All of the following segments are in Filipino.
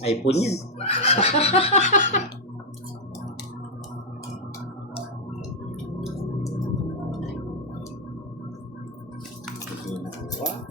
iPhone yan.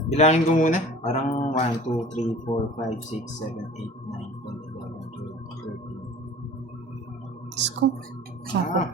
Bilangin ko muna. Parang 1, 2, 3, 4, 5, 6, 7, 8, 9, 10, 11, 12, 13. Sko.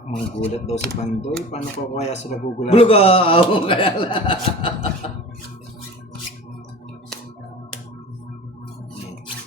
Mga gulat daw si Pandoy. Paano pa kaya sila gugulat? Bulugaw! Kaya lang.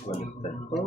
Baliktad po.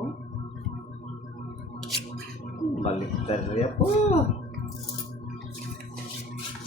Baliktad rin po.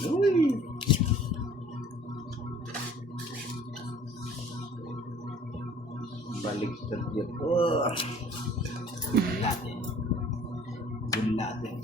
Uy. Baliktad rin po. Gulat eh. Gulat eh.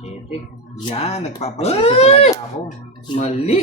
Sitik. Yan, nagpapasete talaga ako. Mali.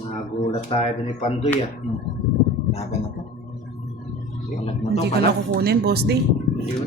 Nagulat tayo din ni Pandoy ah. Laban na to. Palag na to, Hindi ko palag. na kukunin, boss D.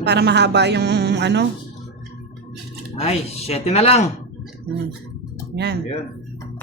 Para mahaba yung ano. Ay, 7 na lang. Yan. Yan.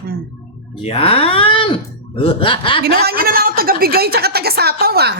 Hmm. Yan! Ginawa niyo na lang ako taga-bigay tsaka taga-sapaw ah.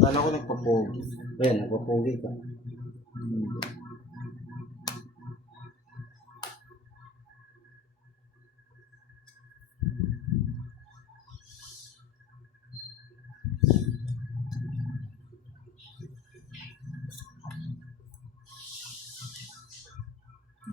Kala ko nagpapogi. Ayan, nagpapugi ka.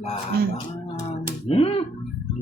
Laban. Hmm?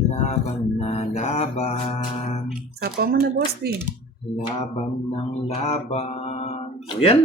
Laban na laban. Sapaw mo na, boss D. Laban ng laban. O yan?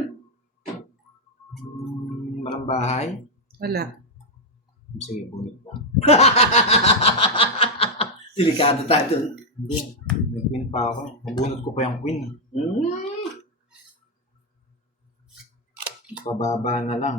Walang bahay? Wala. Sige, bunit pa. Delikado tayo dun. Hindi. May queen pa ako. Mabunot ko pa yung queen. Hmm? Pababa na lang.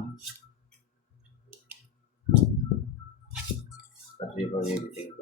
Pati ba bibiting ko?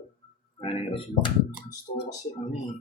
Ano yung resume? Gusto ko kasi ano eh.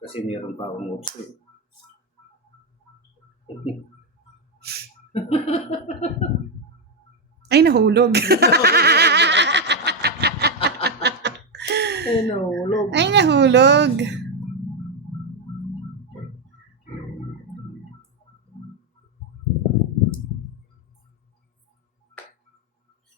Kasi meron pa akong utso eh. Ay, nahulog. Ay, nahulog. Ay, nahulog.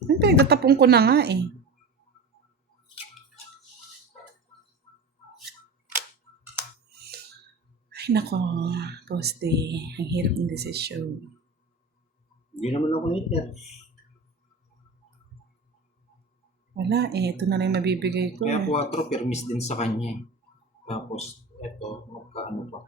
Ay, pinagtatapon ko na nga eh. Ay, nako. Boss D. Ang hirap ng desisyon. Hindi naman ako naiter. Wala eh. Ito na lang yung mabibigay ko. Kaya Eh. 4 permis din sa kanya eh. Tapos, eto, magkaano pa.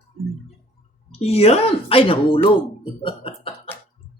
Yan! Ay, nahulog.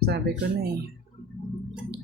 Sabi ko na eh.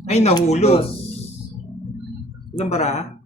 Ay, nahulog. Ilang bara?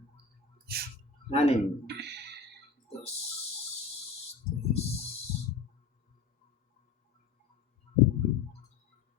6.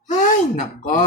Ay, nako.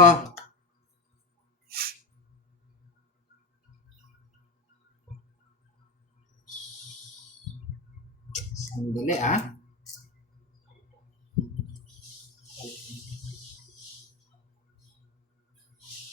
Sandali ah.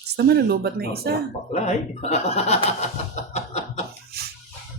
Basta malulubat na yung isa. Bakla eh.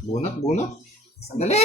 Bunot, bunot. Sandali.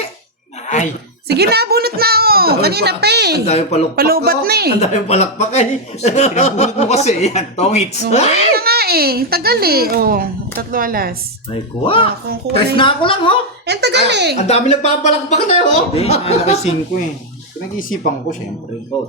Ay. Sige na, bunot na ako. Kanina pa eh. Ang dami palukpak. Palubat na eh. Ang dami palakpak eh. Pinabunot mo kasi. Yan, tongits. Oh, ayun na nga eh. Tagal eh. Oh, 3 alas. Ay, kuha. Kung kuha Tres na ako lang, ho. Eh, tagal eh. Ang dami nagpapalakpak na, ho. Hindi, ano kay 5 eh. Pinag-isipan ko, syempre. Oh,